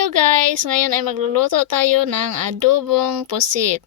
Hello guys! Ngayon ay magluluto tayo ng adobong pusit.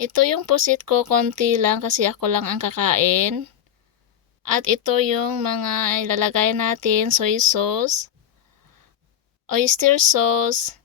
Ito yung pusit ko, konti lang kasi ako lang ang kakain. At ito yung mga ilalagay natin, soy sauce, oyster sauce,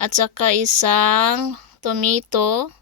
at saka isang tomato,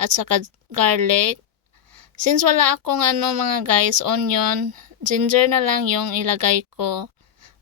at saka garlic. Since wala akong mga guys, onion, ginger na lang yung ilagay ko.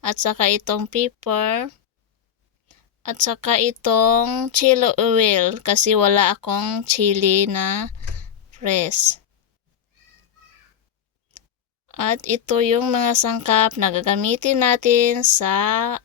At saka itong pepper. At saka itong chili oil kasi wala akong chili na fresh. At ito yung mga sangkap na gagamitin natin sa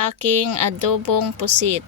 aking adobong pusit.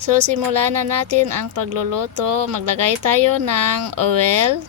So simulan na natin ang pagluluto. Maglagay tayo ng oil.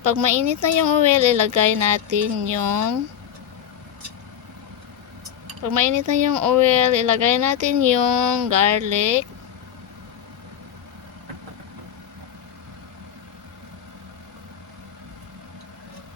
Pag mainit na yung oil, ilagay natin yung garlic.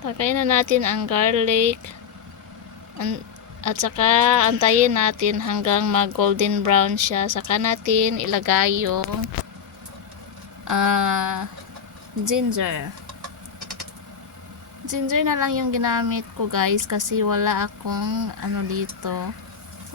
Lagay na natin ang garlic. At saka antayin natin hanggang mag golden brown siya. Saka natin ilagay yung ginger. Ginger na lang yung ginamit ko guys kasi wala akong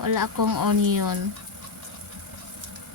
wala akong onion.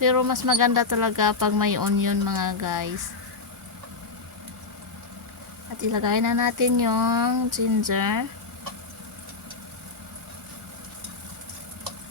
Pero mas maganda talaga pag may onion mga guys. At ilagay na natin yung ginger.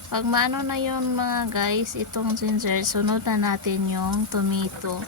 Pag maano na yun mga guys, itong ginger, sunod na natin yung tomato.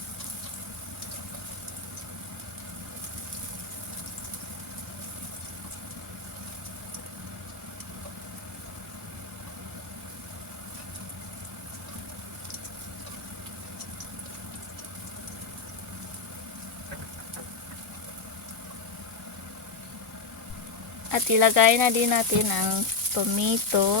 At ilagay na din natin ang tomato.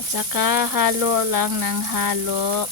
At saka halo lang ng halo.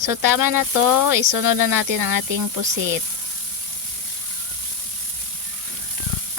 So tama na to, isunod na natin ang ating pusit.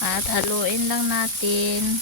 At haluin lang natin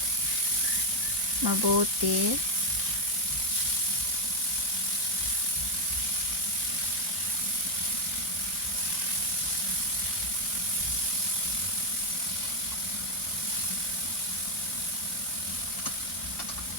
mabuti.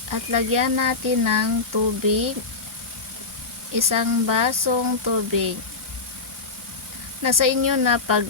At lagyan natin ng tubig. Isang basong tubig. Nasa inyo na pag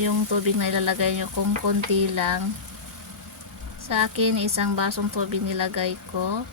yung tubig na ilalagay nyo, kung konti lang. Sa akin, isang basong tubig nilagay ko.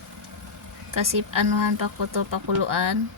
Kasi anuhan pa ko to, pakuluan.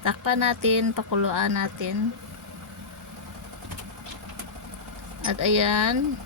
Takpan natin, pakuluan natin. At ayan.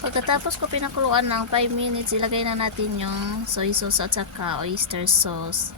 Pagkatapos ko pinakuluan ng 5 minutes, ilagay na natin yung soy sauce at saka oyster sauce.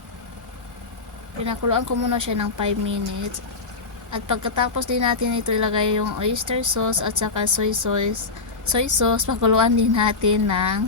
Pinakuluan ko muna siya ng 5 minutes. At pagkatapos din natin ito ilagay yung oyster sauce at saka soy sauce, pakuluan din natin ng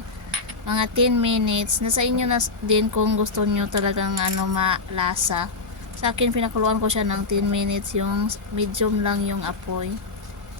mga 10 minutes. Nasa inyo na din kung gusto nyo talagang malasa. Sa akin, pinakuluan ko siya ng 10 minutes, yung medium lang yung apoy.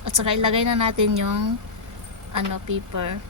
At saka ilagay na natin yung pepper.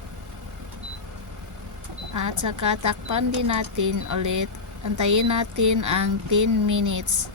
At saka takpan din natin ulit. Antayin natin ang 10 minutes.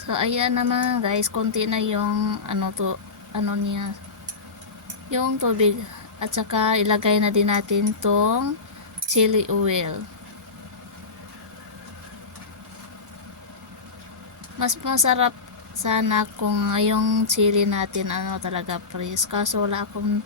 So ayan naman guys, konti na yung yung tubig. At saka ilagay na din natin tong chili oil. Mas masarap sana kung yung chili natin talaga fresh, kaso wala akong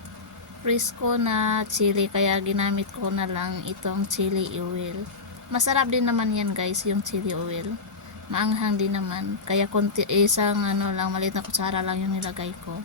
presko na chili kaya ginamit ko na lang itong chili oil. Masarap din naman yan guys, yung chili oil. Maanghang din naman. Kaya konti, isang lang, maliit na kutsara lang yung nilagay ko.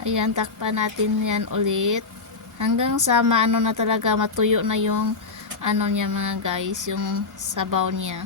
Ayan, takpan natin yan ulit. Hanggang sa na talaga, matuyo na yung niya mga guys, yung sabaw niya.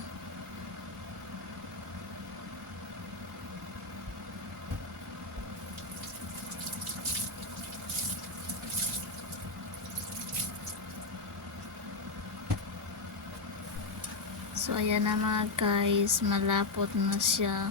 So ayan na mga guys, malapot na siya.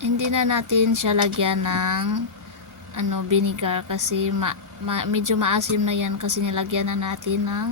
Hindi na natin siya lagyan ng vinegar kasi medyo maasim na yan kasi nilagyan na natin ng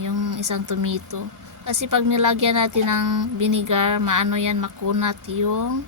yung isang tomato. Kasi pag nilagyan natin ng vinegar, makunat yung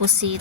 pusit.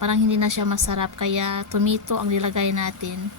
Parang hindi na siya masarap, kaya tomato ang nilagay natin.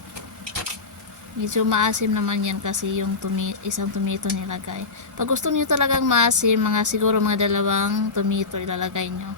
Medyo maasim naman yan kasi yung isang tomato nilagay. Pag gusto niyo talagang maasim, siguro mga 2 tomato ilalagay nyo.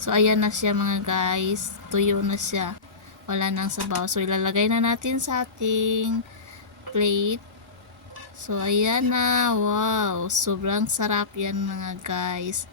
So ayan na siya mga guys, tuyo na siya, wala nang sabaw. So ilalagay na natin sa ating plate. So ayan na, wow, sobrang sarap yan mga guys.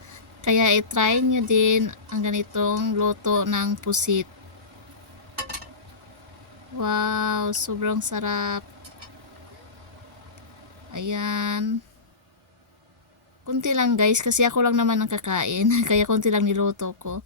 Kaya i-try nyo din ang ganitong luto ng pusit. Wow, sobrang sarap. Ayan. Kunti lang guys, kasi ako lang naman ang kakain. Kaya kunti lang niluto ko.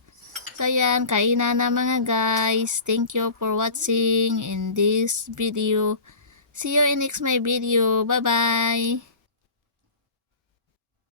So ayan, kainan na mga guys. Thank you for watching in this video. See you in next my video. Bye bye.